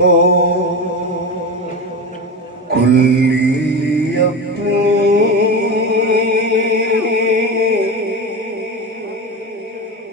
ओ कुल्ली अपनी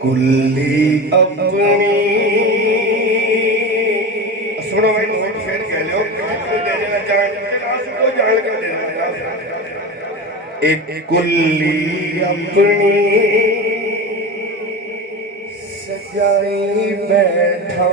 कुल्ली अपनी सुनो भाई नोट फिर कह लो दे देना को जान के दे देना एक कुल्ली अपनी सजाई बैठा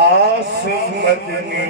आस मदनी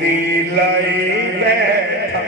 दिलाई बैठा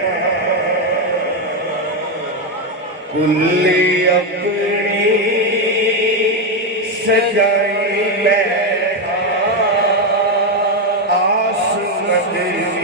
कुल्ली अपनी सजाई बैठा आस मदनी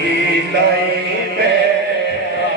दिलाई बैठा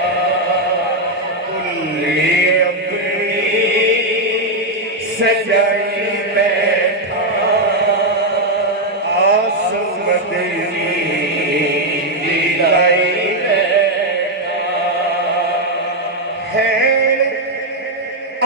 कुल्ली अपनी सजाई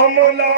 अमला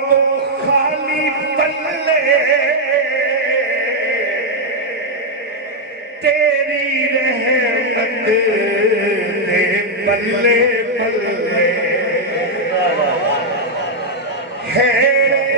तो खाली पल्ले तेरी रहमत दे पल्ले पल्ले है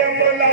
अमला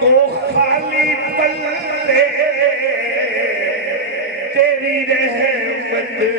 तो खाली पल्ले तेरी रहमत दे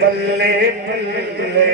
पल्ले पल्ले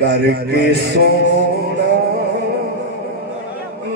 करके सोना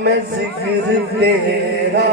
मैं जिक्र तेरा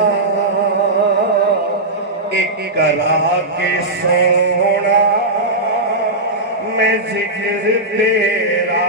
एक करा के सोना मैं जिक्र तेरा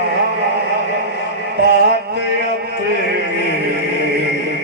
बात अपनी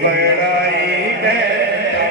बड़ाई बैठा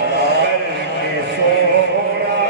करके सोना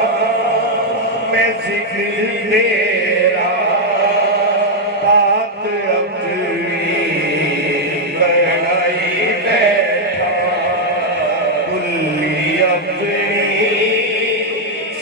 मैं जिक्र तेरा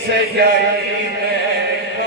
सजाई बैठा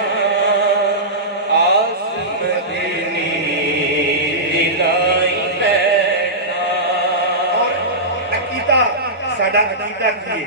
आस मदनी दिलाई बैठा और अकीदा साडा अकीदा की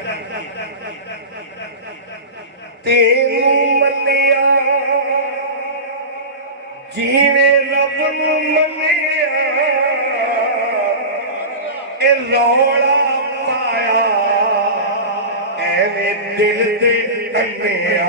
तेनू मन्निया जीवे रब नू मन्निया ए रौला पाया एवें दिल दे अन्निया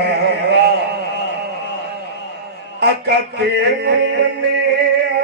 आका तेनू मन्निया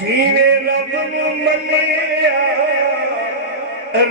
जीवे रब नू मन्निया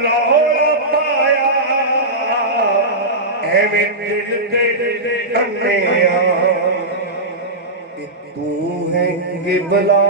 रौला पाया एवें दिल दे अन्निया तू है किबला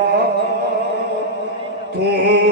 तू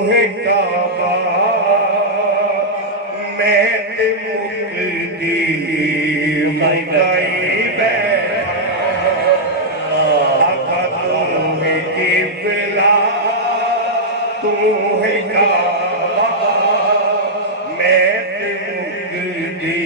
है काबा मैं मुक्ति मुकाई बैठा आका तू है किबला तू है काबा मैं मुक्ति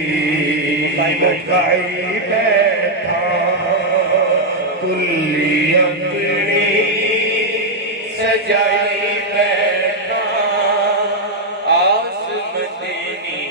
मुकाई बैठा कुल्ली अपनी सजाई बैठा आस मदनी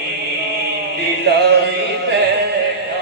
दिलाई बैठा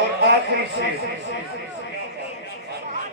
और आखिरी से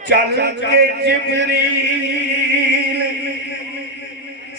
चल के जिब्रील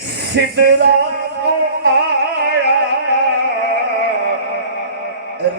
सिदरा को आया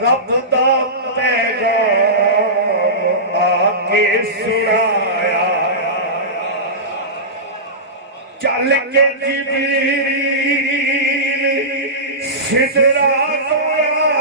रब दा पैगाम आके सुनाया चल के जिब्रील सिदरा को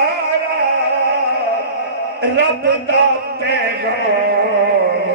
आया रब दा पैगाम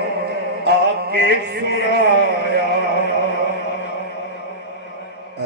आके सुनाया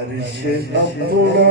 अर्श अपना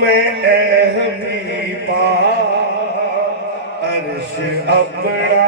मैं हबीबा अर्श अपना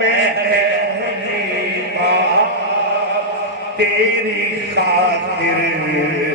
मैं हबीबा तेरी खातिर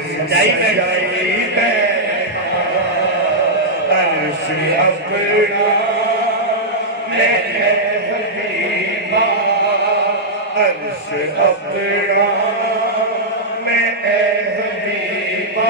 सजाई बैठा अर्श अपना मैं अर्श अपना मैं ऐ हबीबा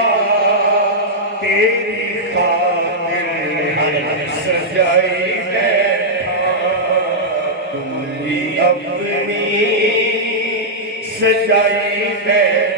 तेरी खातिर सजाई बैठा तू भी अपनी सजाई बैठा